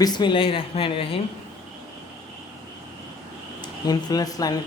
বিসমিল্লাহির রহমানির রহিম। ইনফ্লুয়েন্স লাইনের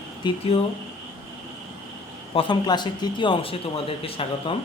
প্রথম ক্লাসের তৃতীয় অংশে তোমাদেরকে স্বাগতম।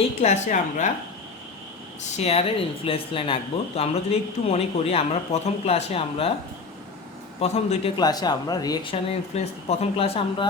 এই ক্লাসে আমরা শেয়ারের ইনফ্লুয়েন্স লাইন আঁকবো। তো আমরা যদি একটু মনে করি, আমরা প্রথম দুইটা ক্লাসে আমরা রিয়েকশানের প্রথম ক্লাসে আমরা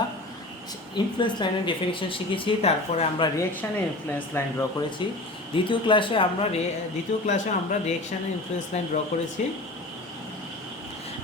ইনফ্লুয়েন্স লাইনের ডেফিনেশন শিখেছি, তারপরে আমরা রিয়েকশানের ইনফ্লুয়েন্স লাইন ড্র করেছি। দ্বিতীয় ক্লাসে আমরা রিয়েকশানের ইনফ্লুয়েন্স লাইন ড্র করেছি।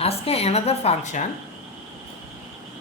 আজকে অ্যানাদার ফাংশন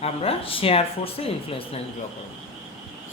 আমরা শেয়ার ফোর্সের ইনফ্লুয়েন্স লাইন ড্র করব।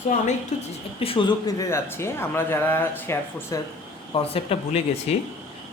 সো আমি একটু সুযোগ নিতে যাচ্ছি। আমরা যারা শেয়ার ফোর্সের কনসেপ্টটা ভুলে গেছি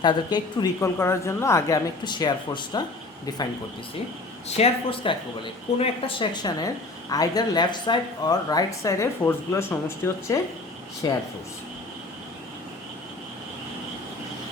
তাদেরকে একটু রিকল করার জন্য আগে আমি একটু শেয়ার ফোর্সটা ডিফাইন করতেছি। শেয়ার ফোর্স কাকে বলে? কোনো একটা সেকশনের either left side or right সাইডের ফোর্সগুলোর সমষ্টি হচ্ছে শেয়ার ফোর্স।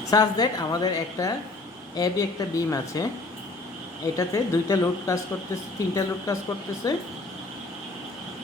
সাজ দ্যাট আমাদের একটা একটা বিম আছে, এটাতে তিনটা লোড কাজ করতেছে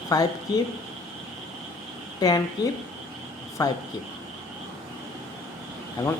5 কিপ, 10 কিপ, 5 কিপ, এবং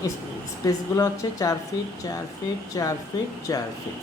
স্পেসগুলো হচ্ছে 4 ফিট, 4 ফিট, 4 ফিট, 4 ফিট।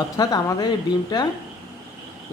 অর্থাৎ আমাদের এই বিমটা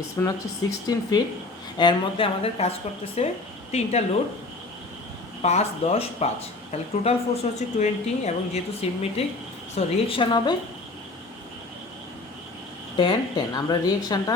স্প্যান হচ্ছে 16 ফিট। এর মধ্যে আমাদের কাজ করতেছে তিনটা লোড 5, 10, 5। তাহলে টোটাল ফোর্স হচ্ছে 20, এবং যেহেতু সিমেট্রিক সো রিয়েকশান হবে 10, 10। আমরা রিয়েকশানটা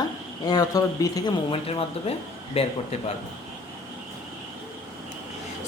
এ অথবা বি থেকে মুভমেন্টের মাধ্যমে বের করতে পারবো।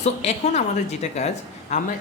সো এখন আমাদের যেটা কাজ, আমরা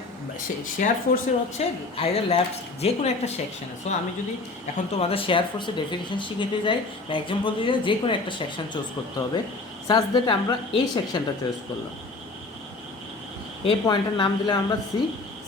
শেয়ার ফোর্সের হচ্ছে আইদার ল্যাবস যে কোনো একটা সেকশানে। সো আমি যদি এখন তোমাদের শেয়ার ফোর্সের ডেফিনেশন শিখাতে যাই বা এক্সাম্পল দিতে যাই, যে কোনো একটা সেকশন চুজ করতে হবে। সাজ দ্যাট আমরা এই সেকশনটা চয়েস করলাম, এই পয়েন্টের নাম দিলাম আমরা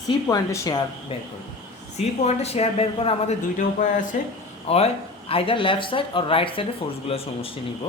সি পয়েন্টে শেয়ার বের করব। সি পয়েন্টে শেয়ার বের করা আমাদের দুইটা উপায় আছে, হয় আইদার লেফট সাইড আর রাইট সাইডে ফোর্সগুলোর সমষ্টি নিব।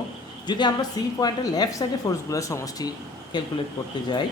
যদি আমরা সি পয়েন্টের লেফট সাইডে ফোর্সগুলোর সমষ্টি ক্যালকুলেট করতে যাই,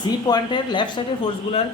সি পয়েন্টের লেফট সাইডের ফোর্সগুলোর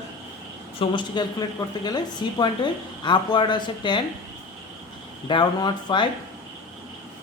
সমষ্টি ক্যালকুলেট করতে গেলে সি পয়েন্টে আপওয়ার্ড আছে 10, ডাউনওয়ার্ড 5,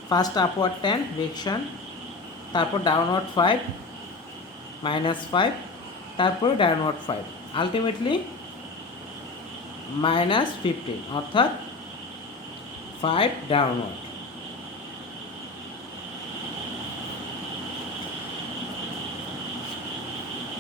ফার্স্ট আপওয়ার্ড 10 রিয়েকশন, তারপর ডাউনওয়ার্ড 5, -5, তারপরে ডাউনওয়ার্ড 5, আলটিমেটলি -15, অর্থাৎ 5 ডাউনওয়ার্ড।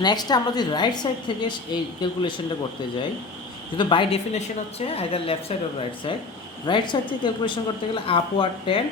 নেক্সট আমরা যদি রাইট সাইড থেকে এই ক্যালকুলেশনটা করতে যাই, যেহেতু বাই ডেফিনেশন হচ্ছে either left side or right side, right side থেকে ক্যালকুলেশন করতে গেলে upward 10,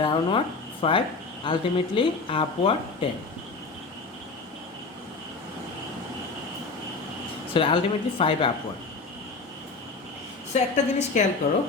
downward 5, ultimately upward 10, sorry ultimately 5 upward. So একটা জিনিস খেয়াল করো,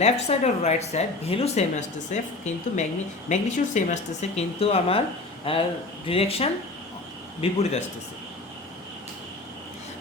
লেফট সাইড আর রাইট সাইড ভ্যালু সেম আসতেছে, কিন্তু ম্যাগনিটিউড সেম আসতেছে, কিন্তু আমার ডিরেকশন বিপরীত আসতেছে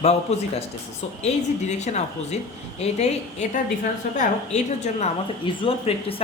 বা অপোজিট আসতেছে। সো এই যে ডিরেকশন অপোজিট, এটা ডিফারেন্স হবে। এবং এইটার জন্য আমাদের ইউজুয়াল প্র্যাকটিসে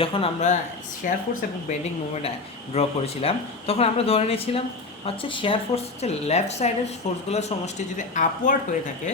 যখন আমরা শেয়ার ফোর্স এবং বেন্ডিং মুভমেন্ট ড্র করেছিলাম, তখন আমরা ধরে নিয়েছিলাম হচ্ছে শেয়ার ফোর্স হচ্ছে লেফট সাইডের ফোর্সগুলোর সমষ্টি যদি আপওয়ার্ড হয়ে থাকে,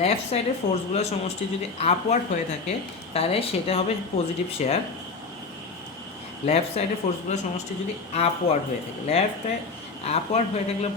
লেফট সাইডের ফোর্সগুলোর সমষ্টি যদি আপওয়ার্ড হয়ে থাকে তাহলে সেটা হবে পজিটিভ শেয়ার। লেফট সাইডের ফোর্সগুলোর সমষ্টি যদি আপওয়ার্ড হয়ে থাকে, আপওয়ার্ড হয়ে থাকলে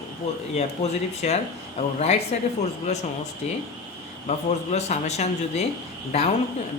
পজিটিভ শেয়ার, এবং রাইট সাইডের ফোর্সগুলোর সমষ্টি বা ফোর্সগুলোর সামেশান যদি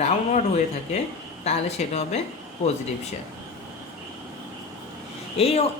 ডাউনওয়ার্ড হয়ে থাকে তাহলে সেটা হবে পজিটিভ শেয়ার।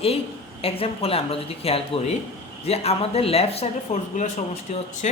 এই এক্সাম্পলে আমরা যদি খেয়াল করি যে আমাদের লেফট সাইডের ফোর্সগুলোর সমষ্টি হচ্ছে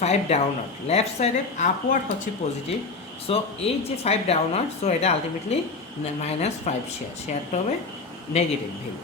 5 ডাউনওয়ার্ড, লেফট সাইডে আপওয়ার্ড হচ্ছে পজিটিভ। সো এই যে 5 ডাউনওয়ার্ড, সো এটা আলটিমেটলি -5 শেয়ারটা হবে নেগেটিভ ভ্যালু।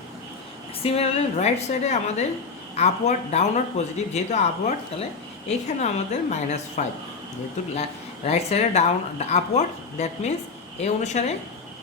সিমিলারলি রাইট সাইডে আমাদের আপওয়ার্ড ডাউনওয়ার্ড পজিটিভ, যেহেতু আপওয়ার্ড তাহলে এইখানে আমাদের -5, যেহেতু রাইট সাইডে আপওয়ার্ড, দ্যাট মিনস এই অনুসারে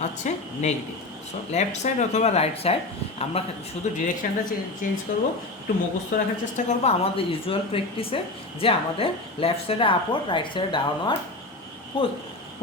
হচ্ছে নেগেটিভ। সো লেফট সাইড অথবা রাইট সাইড আমরা শুধু ডিরেকশানটা চেঞ্জ করব, একটু মুখস্থ রাখার চেষ্টা করবো আমাদের ইউজুয়াল প্র্যাকটিসে, যে আমাদের লেফট সাইডে আপওয়ার্ড, রাইট সাইডে ডাউনওয়ার্ড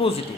পজিটিভ।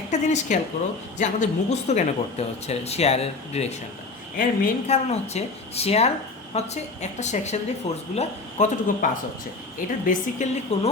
একটা জিনিস খেয়াল করো যে আমাদের মুখস্থ কেন করতে হচ্ছে শেয়ারের ডিরেকশানটা। এর মেইন কারণ হচ্ছে শেয়ার হচ্ছে একটা সেকশন দিয়ে ফোর্সগুলো কতটুকু পাস হচ্ছে, এটার বেসিক্যালি কোনো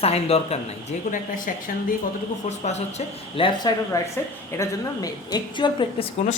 সাইন দরকার নাই, যে কোনো একটা সেকশন দিয়ে কতটুকু ফোর্স পাস হচ্ছে লেফট সাইড আর রাইট সাইড, এটার জন্য অ্যাকচুয়াল প্র্যাকটিস কোনো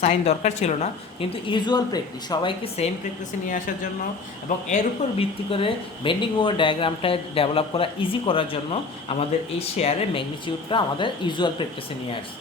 সাইন দরকার ছিল না, কিন্তু ইউজুয়াল প্র্যাকটিস সবাইকে সেম প্র্যাকটিসে নিয়ে আসার জন্য এবং এর উপর ভিত্তি করে বেন্ডিং ওভার ডায়াগ্রামটা ডেভেলপ করা ইজি করার জন্য আমাদের এই শেয়ারের ম্যাগনিটিউডটা আমাদের ইউজুয়াল প্র্যাকটিসে নিয়ে আসছে।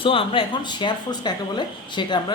সো আমরা এখন শেয়ার ফোর্স কাকে বলে সেটা আমরা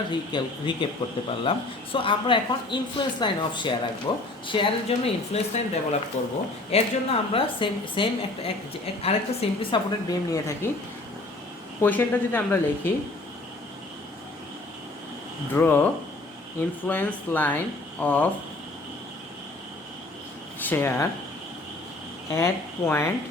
রিক্যাপ করতে পারলাম। সো আমরা এখন ইনফ্লুয়েন্স লাইন অফ শেয়ার রাখবো, শেয়ারের জন্য ইনফ্লুয়েন্স লাইন ডেভেলপ করব। এর জন্য আমরা সেম আরেকটা সিম্পলি সাপোর্টেড বিম নিয়ে থাকি। কোয়েশ্চেনটা যদি আমরা লিখি, draw influence line of share at point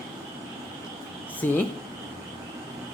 C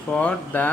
for the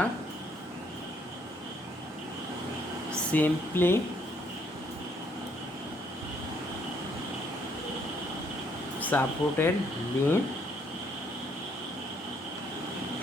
simply supported beam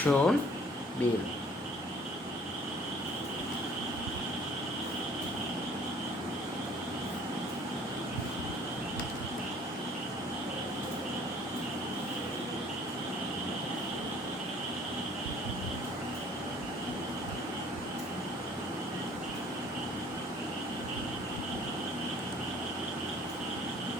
shown below.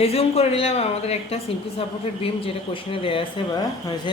Resume করে নিলাম আমাদের একটা সিম্পলি সাপোর্টেড বিম, যেটা কোশ্চেনে দেওয়া আছে বা হয়েছে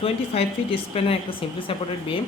25 ফিট স্প্যানের একটা সিম্পলি সাপোর্টেড বিম।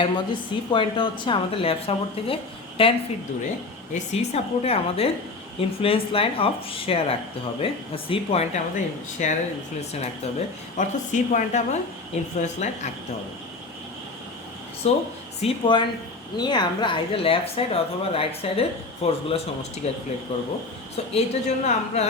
এর মধ্যে সি পয়েন্টটা হচ্ছে আমাদের লেফট সাপোর্ট থেকে 10 ফিট দূরে। এই সি সাপোর্টে আমাদের ইনফ্লুয়েন্স লাইন অফ শেয়ার রাখতে হবে, সি পয়েন্টে আমাদের শেয়ারের ইনফ্লুয়েন্স লাইন রাখতে হবে, অর্থাৎ সি পয়েন্টে আমার ইনফ্লুয়েন্স লাইন আঁকতে হবে। সো সি পয়েন্ট নিয়ে আমরা আইদার লেফট সাইড অথবা রাইট সাইডের ফোর্সগুলো সমষ্টি ক্যালকুলেট করব। সো এইটার জন্য আমরা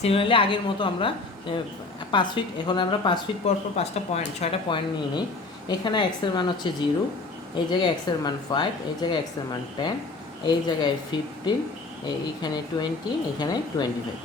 সিমিলারলি আগের মতো আমরা 5 ফিট, এখন আমরা 5 ফিট পর 6টা পয়েন্ট নিয়ে নিই। এখানে এক্সের মান হচ্ছে 0, এই জায়গায় এক্সের মান 5, এই জায়গায় এক্সের মান 10, এই জায়গায় 15, এইখানে 20, এখানে 25।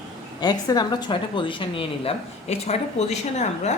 এক্সের আমরা 6টা পজিশন নিয়ে নিলাম। এই 6টা পজিশনে আমরা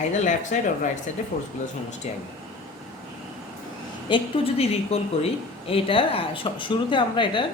আইদার লেফট সাইড আর রাইট সাইডে ফোর্সগুলো সমষ্টি আঁকবো। একটু যদি রিকল করি, এইটার শুরুতে আমরা এটার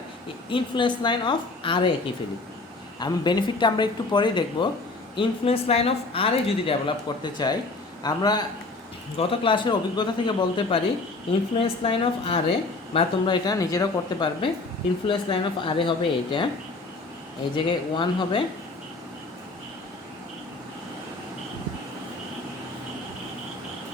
ইনফ্লুয়েন্স লাইন অফ আর এঁকে ফেলি। বেনিফিটটা আমরা একটু পরেই দেখব। ইনফ্লুয়েন্স লাইন অফ আর এ যদি ডেভেলপ করতে চাই, আমরা গত ক্লাসের অভিজ্ঞতা থেকে বলতে পারি ইনফ্লুয়েন্স লাইন অফ আর এ, বা তোমরা এটা নিজেরাও করতে পারবে। ইনফ্লুয়েন্স লাইন অফ আর এ হবে এইটা, এই জায়গায় 1 হবে,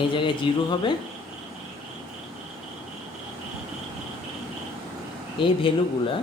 এই জায়গায় 0 হবে। এই ভ্যালুগুলা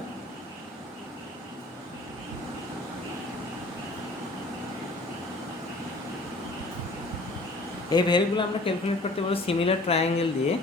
আমরা ক্যালকুলেট করতে পারবো সিমিলার ট্রায়াঙ্গেল দিয়ে।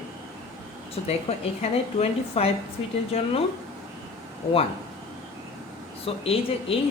সো দেখো এখানে 25 ফিটের জন্য 1, সো এই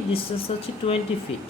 ডিস্টেন্স হচ্ছে 20 ফিট।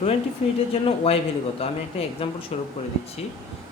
20 ফিটের জন্য ওয়াই ভ্যালু কত, আমি একটা এক্সাম্পল স্বরূপ করে দিচ্ছি।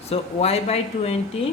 So y/20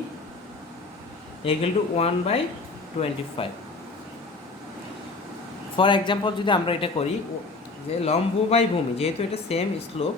equal to 1/25। For example যদি আমরা এটা করি যে লম্ব বাই ভূমি, যেহেতু এটা সেম স্লোপ,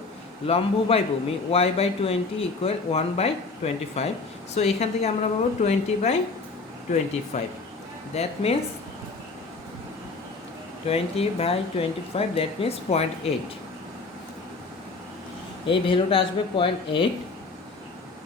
লম্ব বাই ভূমি y/20 ইকুয়াল 1/25। সো এখান থেকে আমরা পাবো 20/25, দ্যাট মিনস 20/25, দ্যাট মিনস 0.8। এই ভ্যালুটা আসবে 0.8।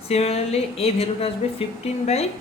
সিমিলারলি এই ভ্যালুটা আসবে 15/25,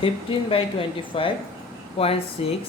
0.6।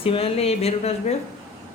সিমিলারলি এই ভ্যালুটা আসবে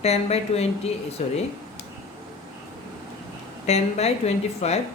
10/25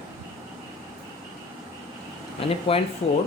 মানে 0.4,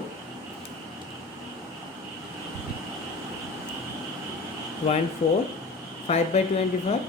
5/25,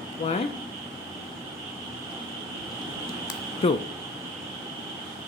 0.2।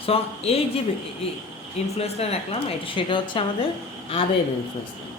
সো এই যে ইনফ্লুয়েন্স লাইন রাখলাম, এটা সেটা হচ্ছে আমাদের আর এর ইনফ্লুয়েন্স লাইন।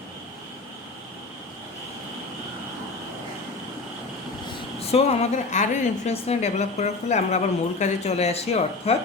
সো আমাদের আর এর ইনফ্লুয়েন্স লাইন ডেভেলপ করার ফলে আমরা আবার মূল কাজে চলে আসি, অর্থাৎ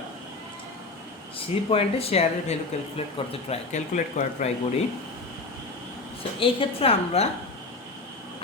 সি পয়েন্টে শেয়ারের ভ্যালু ক্যালকুলেট করার ট্রাই করি। সো এই ক্ষেত্রে আমরা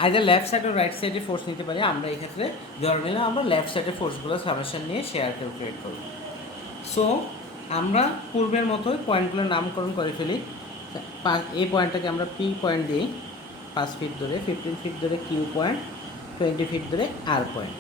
আইদার লেফট সাইড ও রাইট সাইডে ফোর্স নিতে পারি। আমরা এই ক্ষেত্রে ধরে নিলাম আমরা লেফট সাইডে ফোর্সগুলো সামেশন নিয়ে শেয়ার ক্যালকুলেট করব। সো আমরা পূর্বের মতোই পয়েন্টগুলোর নামকরণ করে ফেলি। এই পয়েন্টটাকে আমরা পি পয়েন্ট দিই 5 ফিট ধরে, 15 ফিট ধরে কিউ পয়েন্ট, 20 ফিট ধরে আর পয়েন্ট।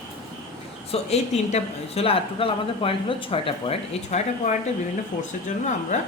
সো এই তিনটা আসলে আর টোটাল আমাদের পয়েন্ট হলো 6টা পয়েন্ট। এই 6টা পয়েন্টে বিভিন্ন ফোর্সের জন্য আমরা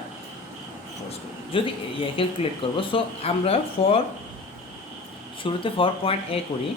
যদি ক্যালকুলেট করব। সো আমরা শুরুতে ফর পয়েন্ট এ করি।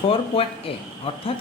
ফর পয়েন্ট এ অর্থাৎ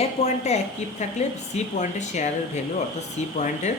এ পয়েন্টে এক কিপ থাকলে সি পয়েন্টের শেয়ারের ভ্যালু অর্থাৎ সি পয়েন্টের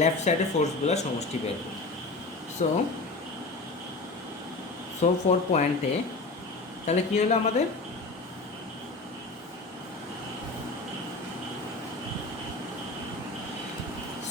লেফট সাইডে ফোর্সগুলো সমষ্টি বের করব। সো ফর পয়েন্টে তাহলে কী হলো আমাদের,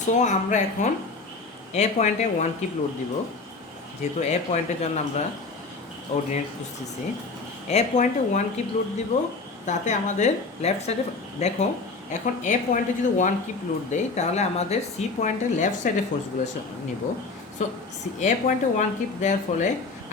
সো আমরা এখন এ পয়েন্টে 1 কিপ লোড দিব, যেহেতু এ পয়েন্টের জন্য আমরা অর্ডিনেট খুঁজতেছি। এ পয়েন্টে 1 কিপ লোড দিব, তাতে আমাদের লেফট সাইডে দেখো এখন এ পয়েন্টে যদি 1 কিপ লোড দেই তাহলে আমাদের সি পয়েন্টের লেফট সাইডে ফোর্সগুলো নিব। সো এ পয়েন্টে 1 কিপ দেওয়ার ফলে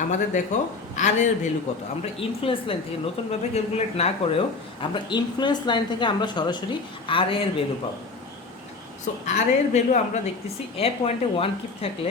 আমাদের দেখো আর এর ভ্যালু কত। আমরা ইনফ্লুয়েন্স লাইন থেকে নতুনভাবে ক্যালকুলেট না করেও আমরা ইনফ্লুয়েন্স লাইন থেকে আমরা সরাসরি আর এর ভ্যালু পাবো। সো আর এর ভ্যালু আমরা দেখতেছি এ পয়েন্টে 1 কিপ থাকলে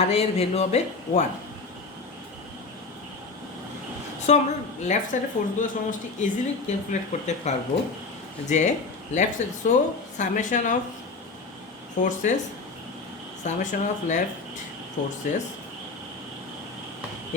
আর এর ভ্যালু হবে 1। সো আমরা লেফট সাইডে ফোর্সগুলো সমষ্টি ইজিলি ক্যালকুলেট করতে পারবো যে left side, so summation of left forces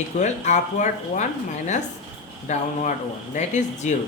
equal upward 1 minus downward 1, that is 0।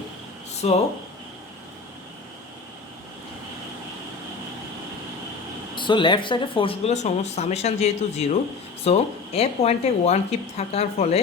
So left সাইডে ফোর্সগুলো সামেশন যেহেতু 0, সো এ পয়েন্টে 1 কিপ থাকার ফলে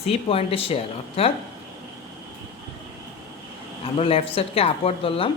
সি পয়েন্টে শেয়ার অর্থাৎ আমরা লেফট সাইডকে আপওয়ার্ড ধরলাম,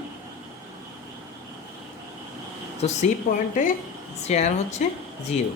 তো সি পয়েন্টে শেয়ার হচ্ছে 0।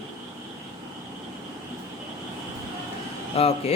ওকে,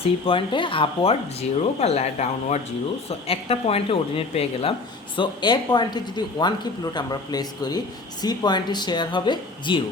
সি পয়েন্টে আপওয়ার্ড 0 বা ডাউনওয়ার্ড 0। সো একটা পয়েন্টে অর্ডিনেট পেয়ে গেলাম। সো এ পয়েন্টে যদি 1 কিপ লোড আমরা প্লেস করি সি পয়েন্টে শেয়ার হবে 0,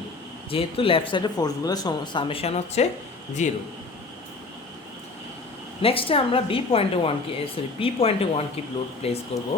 যেহেতু লেফট সাইডে ফোর্সগুলো সামেশন হচ্ছে 0। নেক্সটে আমরা পি পয়েন্টে 1 কিপ লোড প্লেস করব।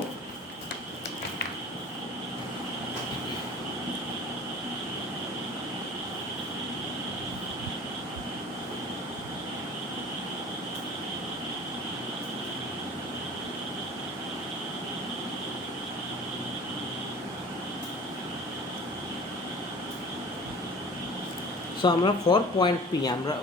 So আমরা for point P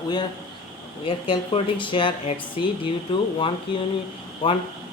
we are calculating shear at C due to 1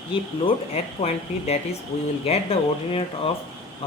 kip load at point P, that is we will get the ordinate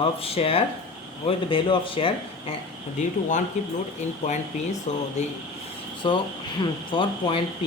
of shear or the value of shear due to 1 kip load in point P. So for point P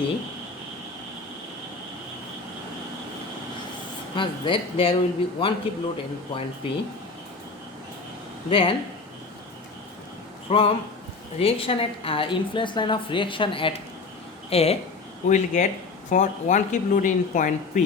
that there will be 1 kip load in point P, then from reaction at influence line of reaction at A, we will get for 1 kip load in point P,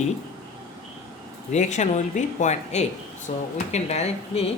reaction will be 0.8. So we can directly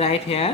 write here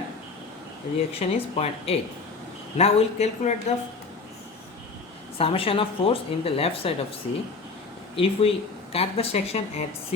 reaction is 0.8. Now we will calculate the summation of force in the left side of C. If we cut the section at C,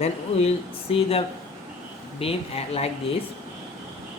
then we will see the beam like this,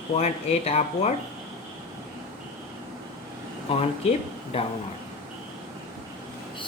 0.8 upward, 1 kip downward.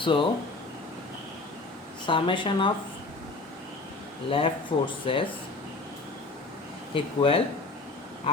So summation of left forces equal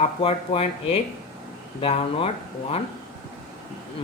upward 0.8, downward 1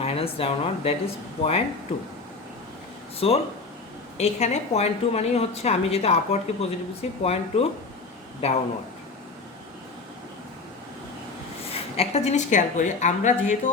minus downward, that is 0.2. So এখানে 0.2 মানে হচ্ছে আমি যেটা আপওয়ার্ডকে positive বলছি, 0.2 downward. একটা জিনিস খেয়াল করি, আমরা যেহেতু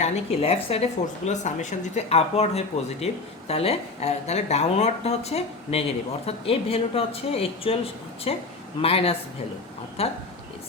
জানি কি লেফট সাইডে ফোর্সগুলো সামেশন যদি আপওয়ার্ড হয় পজিটিভ, তাহলে ডাউনওয়ার্ডটা হচ্ছে নেগেটিভ, অর্থাৎ এই ভ্যালুটা হচ্ছে অ্যাকচুয়াল হচ্ছে মাইনাস ভ্যালু, অর্থাৎ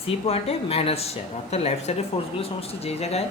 সি পয়েন্টে মাইনাস শেয়ার, অর্থাৎ লেফট সাইডের ফোর্সগুলো সমষ্টি যেই জায়গায়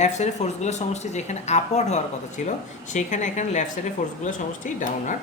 লেফট সাইডের ফোর্সগুলো সমষ্টি যেখানে আপওয়ার্ড হওয়ার কথা ছিল সেইখানে এখানে লেফট সাইডের ফোর্সগুলো সমষ্টি downward.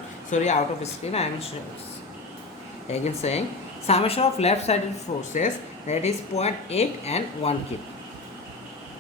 Out off screen I am again saying summation of left sided forces, that is 0.8 and 1 kip.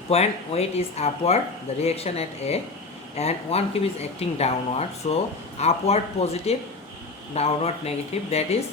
point weight is upward, the reaction at A, and one cube is acting downward. So upward positive, downward negative, that is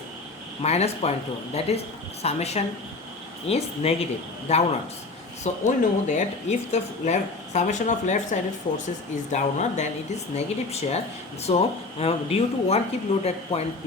minus 0.2. That is summation is negative downwards. So we know that if the summation of left sided forces is downward, then it is negative shear. So due to one cube load at point P,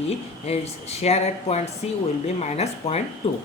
shear at point C will be minus 0.2.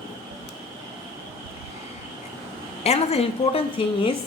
Another important thing is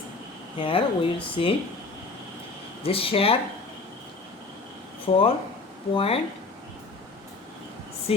here we will see the shear for point C.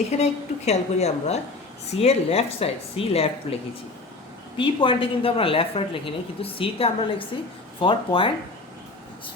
এখানে একটু খেয়াল করি, আমরা C এর left side, C left লিখেছি, P পয়েন্টে কিন্তু আমরা লেফট রাইট লিখিনি, কিন্তু সিতে আমরা লিখছি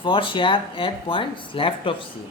for shear at point left of C.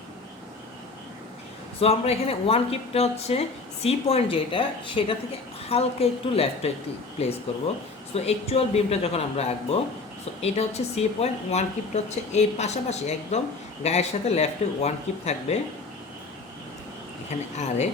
So আমরা এখানে ওয়ান কিপটা হচ্ছে সি পয়েন্ট যেটা, সেটা থেকে হালকা একটু লেফটে প্লেস করব। সো অ্যাকচুয়াল বিমটা যখন আমরা আঁকবো, সো এটা হচ্ছে সি পয়েন্ট, ওয়ান কিপটা হচ্ছে এই পাশাপাশি একদম গায়ের সাথে লেফটে ওয়ান কিপ থাকবে এখানে আর এ।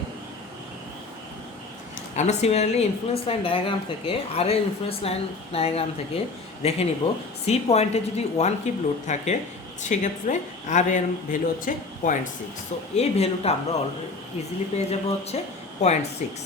আমরা সিমিলারলি ইনফ্লুয়েন্স লাইন ডায়াগ্রাম থেকে, আর এর ইনফ্লুয়েন্স লাইন ডায়াগ্রাম থেকে দেখে নিব সি পয়েন্টে যদি ওয়ান কিপ লোড থাকে সেক্ষেত্রে আর এর ভ্যালু হচ্ছে 0.6। সো এই ভ্যালুটা আমরা অলরেডি ইজিলি পেয়ে যাব হচ্ছে 0.6।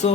সো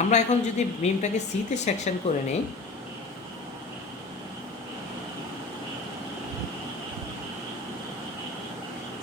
আমরা এখন যদি বিমটাকে সিতে সেকশন করে নেই,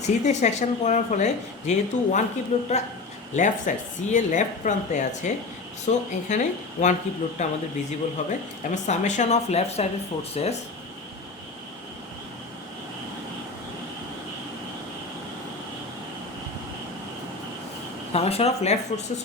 সিতে সেকশন করার ফলে যেহেতু ওয়ান কিপ লোডটা লেফট সাইড সি এর লেফট প্রান্তে আছে, সো এখানে ওয়ান কিপ লোডটা আমাদের ভিজিবল হবে এবং সামেশন অফ লেফট সাইডের ফোর্সেস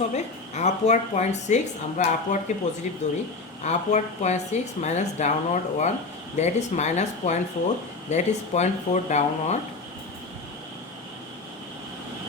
হবে আপওয়ার্ড 0.6, আমরা আপওয়ার্ডকে পজিটিভ ধরি, upward 0.6 minus downward 1, that is minus 0.4, that is 0.4 downward.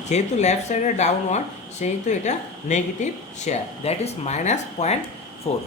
যেহেতু লেফট সাইডে ডাউনওয়ার্ড সেহেতু এটা negative share, that is minus 0.4।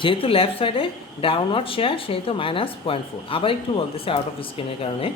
যেহেতু লেফট সাইডে ডাউনওয়ার্ড শেয়ার সেহেতু মাইনাস 0.4। আবার একটু বলতেছে আউট অফ স্ক্রিনের কারণে,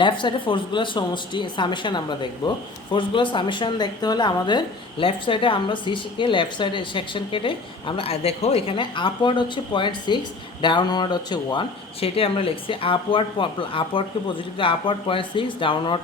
লেফট সাইডে ফোর্সগুলোর সমষ্টি সামেশন আমরা দেখব। ফোর্সগুলোর সামেশন দেখতে হলে আমাদের লেফট সাইডে আমরা সিকে লেফট সাইডে সেকশন কেটে আমরা দেখো এখানে আপওয়ার্ড হচ্ছে 0.6, ডাউনওয়ার্ড হচ্ছে 1, সেটাই আমরা লিখছি আপওয়ার্ডকে positively upward 0.6, downward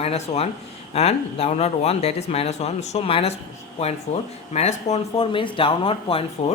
minus 1 and downward 1, that is minus 1, so minus 0.4, minus 0.4 means downward 0.4,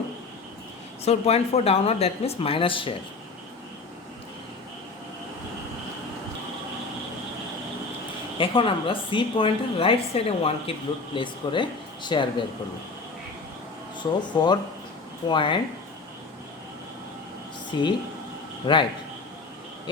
so 0.4 downward, that means minus shear. এখন আমরা সি পয়েন্টের রাইট সাইডে ওয়ান কিপ লোড প্লেস করে শেয়ার বের করব। So for point C right,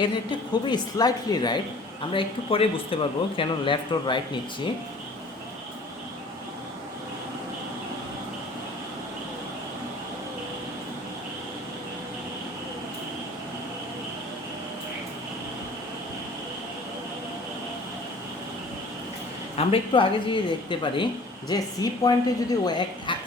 এর রেটটা খুবই স্লাইটলি রাইট, আমরা একটু পরে বুঝতে পারবো কেন লেফট ওর রাইট নিচ্ছি। আমরা একটু আগে যদি দেখতে পারি যে সি পয়েন্টে যদি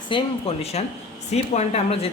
সেম কন্ডিশন, সি পয়েন্টে আমরা যে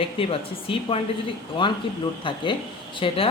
দেখতেই পাচ্ছি সি পয়েন্টে যদি ওয়ান কিপ লোড থাকে সেটা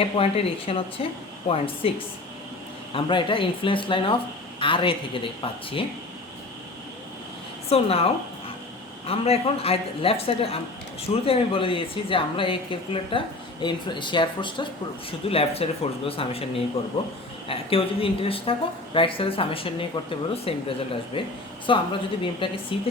এ পয়েন্টের রিয়েকশন হচ্ছে 0.6। আমরা এটা ইনফ্লুয়েন্স লাইন অফ আর এ থেকে পাচ্ছি। সো নাও আমরা এখন লেফট সাইডে, শুরুতে আমি বলে দিয়েছি যে আমরা এই ক্যালকুলেটরটা এই শেয়ার ফোর্সটা শুধু লেফট সাইডের ফোর্সগুলো সামেশন নিয়ে করবো। কেউ যদি ইন্টারেস্ট থাকো রাইট সাইডে সামেশন নিয়ে করতে পারো, সেম রেজাল্ট আসবে। সো আমরা যদি বিমটাকে সিতে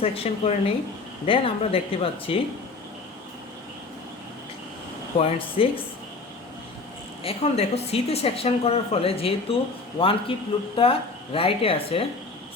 সেকশন করে নিই, দেন আমরা দেখতে পাচ্ছি 0.6। এখন দেখো সিতে সেকশন করার ফলে যেহেতু ওয়ান কিপ লুপটা রাইটে আছে,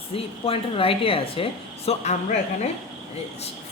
সি পয়েন্টের রাইটে আছে, সো আমরা এখানে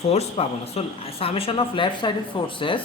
ফোর্স পাবো না। সো সামেশন অফ লেফট সাইডের forces,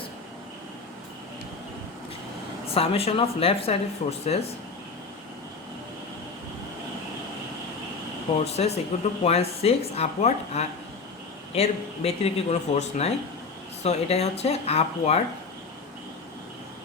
summation of left sided forces equal to 0.6 upward, এর ব্যতিরিক্ত কোনো ফোর্স নাই। সো এটাই হচ্ছে আপওয়ার্ড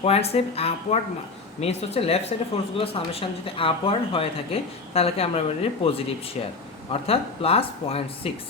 0.6 আপওয়ার্ড মিনস হচ্ছে লেফট সাইডের ফোর্সগুলো সামেশন যদি আপওয়ার্ড হয়ে থাকে তাহলে আমরা বলি পজিটিভ শেয়ার, অর্থাৎ প্লাস 0.6।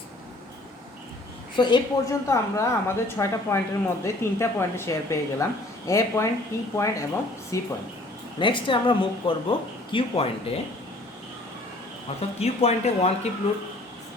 সো এই পর্যন্ত আমরা আমাদের 6টা পয়েন্টের মধ্যে 3টা পয়েন্টে শেয়ার পেয়ে গেলাম, এ পয়েন্ট, পি পয়েন্ট এবং সি পয়েন্ট। নেক্সটে আমরা মুভ করব কিউ পয়েন্টে, অর্থাৎ কিউ পয়েন্টে ওয়ান কিপ লুট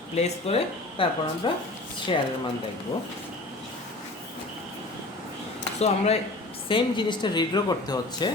প্লেস করে তারপর আমরা শেয়ারের মান দেখব। সো আমরা সেম জিনিসটা রিড্র করতে হচ্ছে।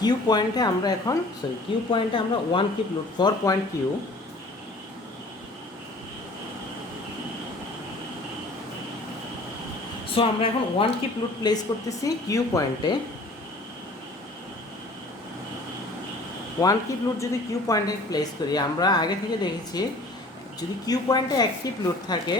কিউ পয়েন্টে আমরা এখন কিউ পয়েন্টে আমরা ওয়ান কিপ লুট ফর পয়েন্ট কিউ, সো আমরা এখন ওয়ান কিপ লুট প্লেস করতেছি কিউ পয়েন্টে। ওয়ান কিপ লুট যদি কিউ পয়েন্টে প্লেস করি, আমরা আগে থেকে দেখেছি যদি কিউ পয়েন্টে অ্যাক্টিভ লুট থাকে,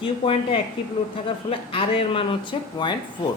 কিউ পয়েন্টে অ্যাক্টিভ লুট থাকার ফলে আর এর মান হচ্ছে 0.4।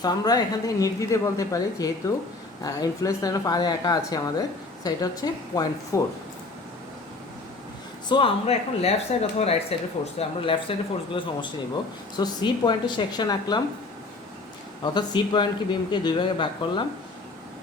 সো আমরা এখান থেকে নির্দ্বিধায় বলতে পারি যেহেতু ইনফ্লুয়েন্স লাইন অফ আর একা আছে আমাদের, সেটা হচ্ছে 0.4। সো আমরা এখন লেফট সাইড অথবা রাইট সাইডের ফোর্স, আমরা লেফট সাইডের ফোর্সগুলো সমস্যা নিব। সো সি পয়েন্টের সেকশন আঁকলাম, অর্থাৎ সি পয়েন্টকে বিমকে দুই ভাগে ভাগ করলাম।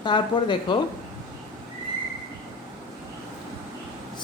তারপরে দেখো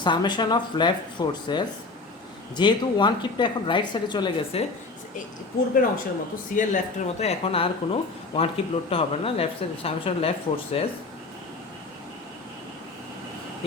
সামেশন অফ লেফট ফোর্সেস, যেহেতু ওয়ান কিপটা এখন রাইট সাইডে চলে গেছে, পূর্বের অংশের মতো সি এর লেফটের মতো এখন আর কোনো ওয়ান কিপ লোডটা হবে না। Left side summation left forces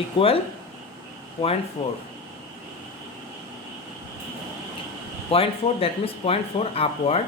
equal 0.4, that means 0.4 upward,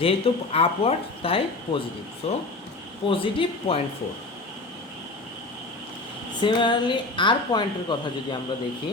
যেহেতু আপওয়ার্ড তাই পজিটিভ, সো পজিটিভ 0.4। সিমিলারলি আর পয়েন্টের কথা যদি আমরা দেখি,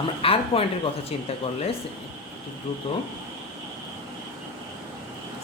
আমরা আর পয়েন্টের কথা চিন্তা করলে দ্রুত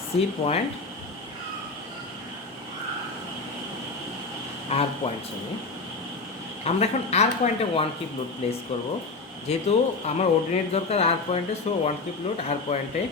সি পয়েন্ট আর পয়েন্ট, আমরা এখন আর পয়েন্টে ওয়ান কিপ লোড প্লেস করব। যেহেতু আমার অর্ডিনেট দরকার আর পয়েন্টে, সো ওয়ান কিপ লোড আর পয়েন্টে।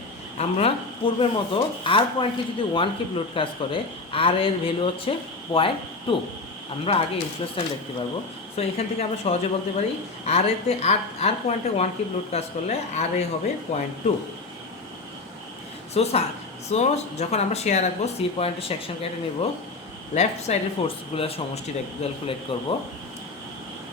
আমরা পূর্বের মতো আর পয়েন্টে যদি ওয়ান কিপ লোড কাজ করে, আর এর ভ্যালু হচ্ছে 0.2। আমরা আগে ইনফ্লুয়েন্স টাইম দেখতে পারবো। সো এখান থেকে আমরা সহজে বলতে পারি আর এতে আর পয়েন্টে ওয়ান কিপ লোড কাজ করলে আর এ হবে 0.2। সো যখন আমরা শেয়ার রাখবো, সি পয়েন্টের সেকশন কেটে নেব, লেফট সাইডের ফোর্সগুলোর সমষ্টি ক্যালকুলেট করব।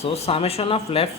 So summation of left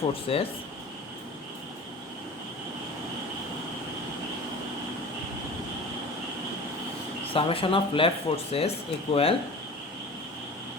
forces equal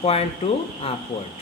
0.2 upward,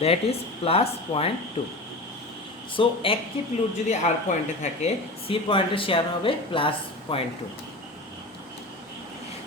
that is plus 0.2. So এক কিপ লুট যদি আর পয়েন্টে থাকে, সি পয়েন্টে শেয়ার হবে প্লাস 0.2।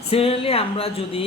সিমিলারলি আমরা যদি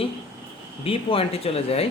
বি পয়েন্টে চলে যাই,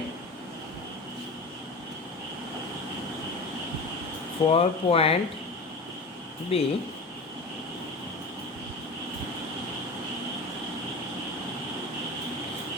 4 পয়েন্ট বি,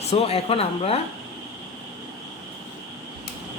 সো এখন আমরা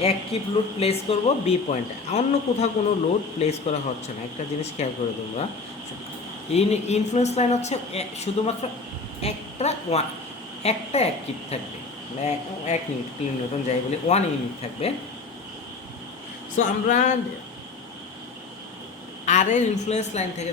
এক কিপ লোড প্লেস করব বি পয়েন্টে, অন্য কোথাও কোনো লোড প্লেস করা হচ্ছে না। একটা জিনিস খেয়াল করে তোমরা, ইনফ্লুয়েন্স লাইন হচ্ছে শুধুমাত্র একটা এক কিপ থাকবে, 1 ইউনিট কিলো নিউটন যাই বলি, 1 ইউনিট থাকবে। সো আমরা আর এর ইনফ্লুয়েন্স লাইন থেকে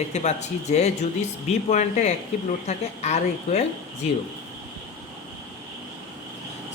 দেখতে পাচ্ছি যে যদি বি পয়েন্টে এক কিপ লোড থাকে, আর ইকুয়াল 0।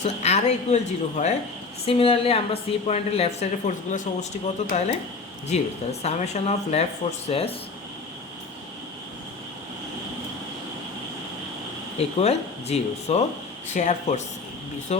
সো আর ইকুয়াল 0 হয়। সিমিলারলি আমরা সি পয়েন্টের লেফট সাইডের ফোর্সগুলো সমষ্টি কত, তাহলে 0। তাহলে summation of left forces equal 0। So shear force, so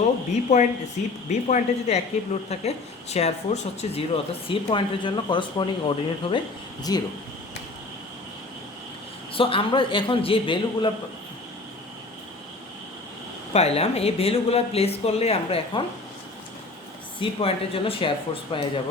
B পয়েন্টে যদি এক কিপ লোড থাকে, শেয়ার ফোর্স হচ্ছে 0, অর্থাৎ সি পয়েন্টের জন্য করসপন্ডিং অর্ডিনেট হবে 0। সো আমরা এখন যে ভ্যালুগুলো পাইলাম, এই ভ্যালুগুলো প্লেস করলে আমরা এখন সি পয়েন্টের জন্য শেয়ার ফোর্স পেয়ে যাব।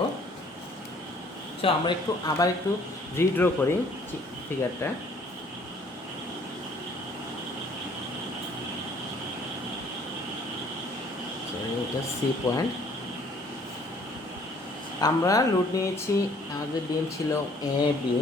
সো আমরা আবার একটু রিড্র করি ফিগারটা। এটা সি পয়েন্ট, আমরা লোড নিয়েছি, আমাদের ডিএম ছিল এ বি,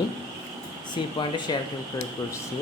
সি পয়েন্টে শেয়ার ক্যালকুলেট করছি,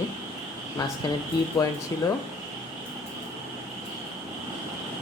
মাঝখানে পি পয়েন্ট ছিল,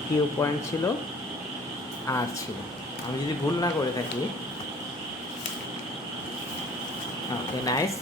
কিউ পয়েন্ট ছিল, আর ছিল, আমি যদি ভুল না করে থাকি। Okay nice.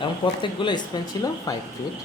এবং প্রত্যেকগুলো স্প্যান ছিল 5 ফিট।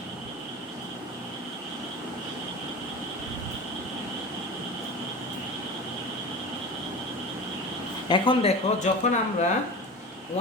এখন দেখো, যখন আমরা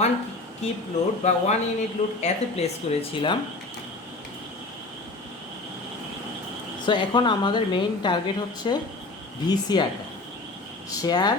1 কিপ লোড বা 1 ইউনিট লোড এতে প্লেস করেছিলাম, সো এখন আমাদের মেইন টার্গেট হচ্ছে ভিসি আটা, shear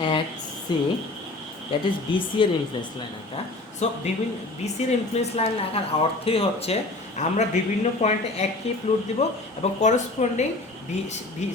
at C, that is BC এর ইনফ্লুয়েন্স লাইন আঁকা। সো বিভিন্ন বিসির ইনফ্লুয়েন্স লাইন আঁকার অর্থই হচ্ছে আমরা বিভিন্ন পয়েন্টে এক কিপ লোড দিব এবং করসপন্ডিং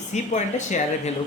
সি পয়েন্টে শেয়ারের ভ্যালু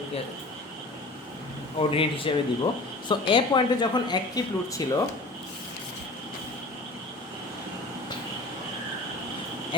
অর্ডিনেট হিসেবে দিব। সো এ পয়েন্টে যখন এক কিপ লোড ছিল,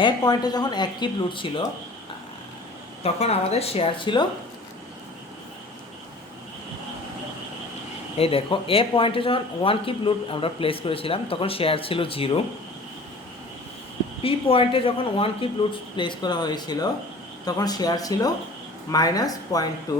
এ পয়েন্টে যখন এক কিপ লোড ছিল, তখন আমাদের শেয়ার ছিল, এই দেখো, এ পয়েন্টে যখন 1 কিপ লোড আমরা প্লেস করেছিলাম তখন শেয়ার ছিল 0। পি পয়েন্টে যখন 1 কিপ লোড প্লেস করা হয়েছিল তখন শেয়ার ছিল -0.2,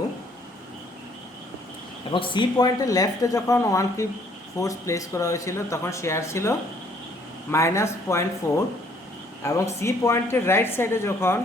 এবং সি পয়েন্টের লেফটে যখন 1 কিপ ফোর্স প্লেস করা হয়েছিল তখন শেয়ার ছিল -0.4, এবং সি পয়েন্টের রাইট সাইডে যখন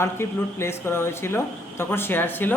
1 কিপ লোড প্লেস করা হয়েছিল তখন শেয়ার ছিল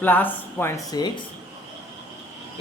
+0.6।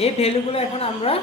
এই ভ্যালুগুলো এখন আমরা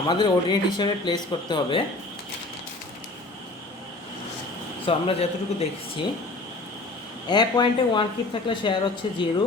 আমাদের অর্ডিনেট হিসেবে প্লেস করতে হবে। সো আমরা যতটুকু দেখছি, এ পয়েন্টে 1 কিপ থাকলে শেয়ার হচ্ছে 0,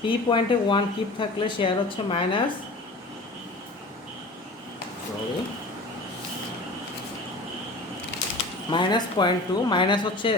পি পয়েন্টে 1 কিপ থাকলে শেয়ার হচ্ছে -0.2, মাইনাস হচ্ছে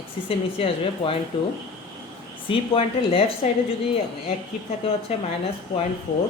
এক্সিসের নিচে আসবে 0.2। সি পয়েন্টের লেফট সাইডে যদি এক কিপ থাকে হচ্ছে -0.4,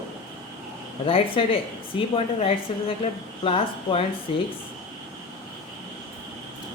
রাইট সাইডে সি পয়েন্টের রাইট সাইডে থাকলে +0.6,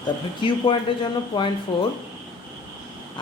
তারপরে কিউ পয়েন্টের জন্য 0.4,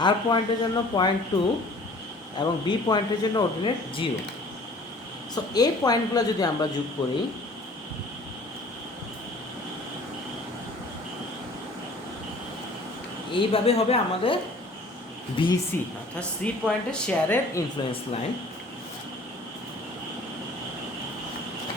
আর পয়েন্টের জন্য 0.2 এবং বি পয়েন্টের জন্য অর্ডিনেট 0। সো এই পয়েন্টগুলো যদি আমরা যোগ করি, এইভাবে হবে আমাদের ভিসি, অর্থাৎ সি পয়েন্টের শেয়ারের ইনফ্লুয়েন্স লাইন।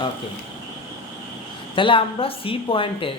ওকে, তাহলে আমরা সি পয়েন্টের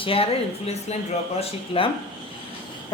শেয়ারের ইনফ্লুয়েন্স লাইন ড্র করা শিখলাম।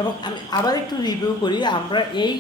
এবং আমি আবার একটু রিভিউ করি, আমরা এই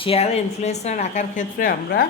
শেয়ারের ইনফ্লুয়েন্স লাইন আঁকার ক্ষেত্রে আমরা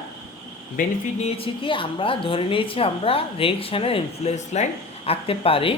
বেনিফিট নিয়েছি কি, আমরা ধরে নিয়েছি আমরা রিয়েকশানের ইনফ্লুয়েন্স লাইন আঁকতে পারি।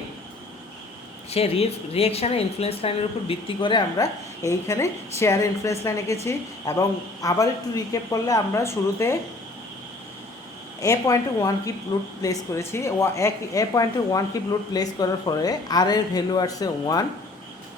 সে রিয়েকশানের ইনফ্লুয়েন্স লাইনের উপর ভিত্তি করে আমরা এইখানে শেয়ারের ইনফ্লুয়েন্স লাইন এঁকেছি। এবং আবার একটু রিক্যাপ করলে, আমরা শুরুতে এ পয়েন্টে 1 কিপ লোড প্লেস করেছি, এ পয়েন্টে 1 কিপ লোড প্লেস করার পরে আর এর ভ্যালু আসছে 1।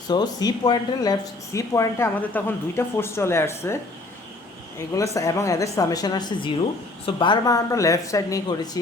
সো সি পয়েন্টে আমাদের তখন দুইটা ফোর্স চলে আসছে এগুলো, এবং এদের সামেশন আসছে 0। সো বারবার আমরা লেফট সাইড নিয়ে করেছি,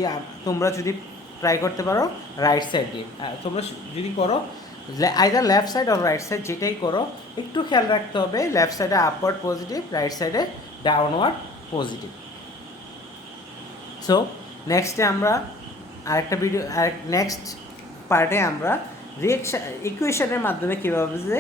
তোমরা যদি ট্রাই করতে পারো রাইট সাইড দিয়ে, তোমরা যদি করো আইদার লেফট সাইড আর রাইট সাইড, যেটাই করো একটু খেয়াল রাখতে হবে লেফট সাইডে আপওয়ার্ড পজিটিভ, রাইট সাইডে ডাউনওয়ার্ড পজিটিভ। সো নেক্সটে আমরা আরেকটা ভিডিও, নেক্সট পার্টে আমরা ইকুয়েশনের মাধ্যমে কীভাবে যে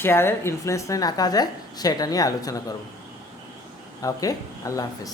শেয়ারের ইনফ্লুয়েন্স লাইন আঁকা যায় সেটা নিয়ে আলোচনা করব। ওকে, আল্লাহ হাফিজ।